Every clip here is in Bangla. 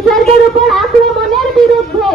টিচারদের উপর আক্রমণের বিরুদ্ধে,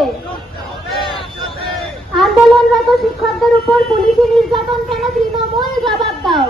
আন্দোলনরত শিক্ষকদের উপর পুলিশি নির্যাতন কেন তৃণমূল জবাব দাও।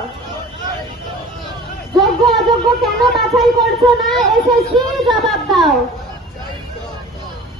যোগ্য অযোগ্য কেন বাছাই করছো না এসএসসি জবাব দাও।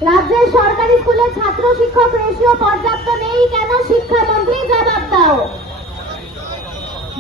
রাজ্যের সরকারি স্কুলে ছাত্র শিক্ষক রেশিও পর্যাপ্ত নেই কেন শিক্ষামন্ত্রী জবাব দাও।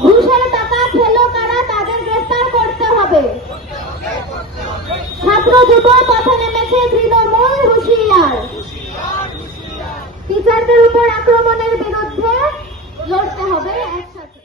ঘুষের টাকা খেলো কারা তাদের গ্রেফতার করতে হবে। ছাত্র যুব পথে নেমেছে তৃণমূল হুঁশিয়ার। টিচারদের উপর আক্রমণের বিরুদ্ধে লড়তে হবে একসাথে।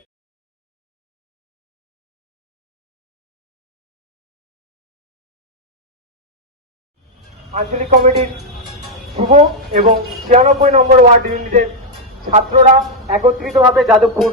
আঞ্চলিক কমিটির শুভ এবং 96 নম্বর ওয়ার্ড ইউনিটের ছাত্ররা একত্রিতভাবে যাদবপুর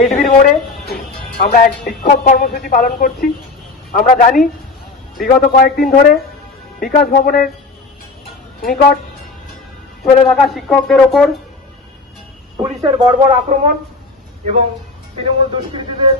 8B মোড়ে আমরা এক বিক্ষোভ কর্মসূচি পালন করছি। আমরা জানি বিগত কয়েকদিন ধরে বিকাশ ভবনের নিকট চলে থাকা শিক্ষকদের ওপর পুলিশের বর্বর আক্রমণ এবং তৃণমূল দুষ্কৃতীদের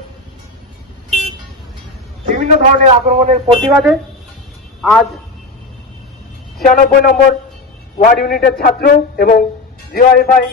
বিভিন্ন ধরনের আক্রমণের প্রতিবাদে আজ 96 নম্বর ওয়ার্ড ইউনিটের ছাত্র এবং জিওএফআই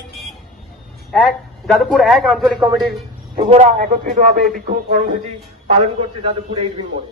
যাদবপুর 1 আঞ্চলিক কমিটির যুবরা একত্রিতভাবে বিক্ষোভ কর্মসূচি পালন করছে যাদবপুর 8B মোড়ে।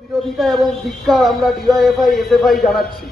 বিরোধিতা এবং ধিক্কার আমরা ডিওয়াইএফআই এসএফআই জানাচ্ছি।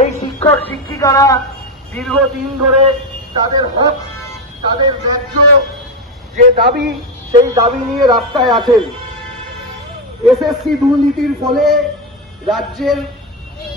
এই শিক্ষক শিক্ষিকারা দীর্ঘদিন ধরে তাদের হক, তাদের ন্যায্য যে দাবি, সেই দাবি নিয়ে রাস্তায় আছেন। এসএসসি দুর্নীতির ফলে রাজ্যের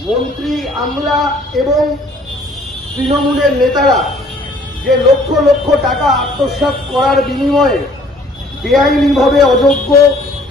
মন্ত্রী, আমলা এবং তৃণমূলের নেতারা যে লক্ষ লক্ষ টাকা আত্মসাৎ করার বিনিময়ে বেআইনিভাবে অযোগ্য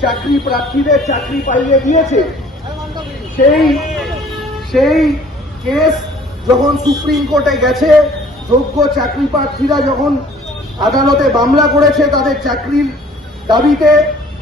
চাকরি প্রার্থীদের চাকরি পাইয়ে দিয়েছে, সেই কেস যখন সুপ্রিম কোর্টে গেছে, যোগ্য চাকরি প্রার্থীরা যখন আদালতে মামলা করেছে তাদের চাকরির দাবিতে,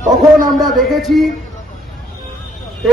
তখন আমরা দেখেছি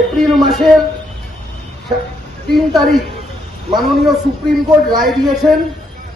এপ্রিল মাসের 3 তারিখ মাননীয় সুপ্রিম কোর্ট রায় দিয়েছেন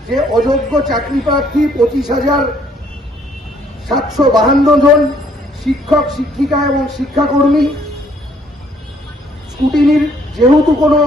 যে অযোগ্য চাকরি প্রার্থী 25,752 জন শিক্ষক, শিক্ষিকা এবং শিক্ষাকর্মী স্কুটিনির যেহেতু কোনো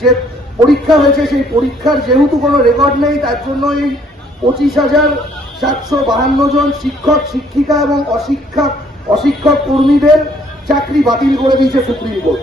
যে পরীক্ষা হয়েছে সেই পরীক্ষার যেহেতু কোনো রেকর্ড নেই, তার জন্য এই 25,752 জন শিক্ষক, শিক্ষিকা এবং অশিক্ষক কর্মীদের চাকরি বাতিল করে দিয়েছে সুপ্রিম কোর্ট।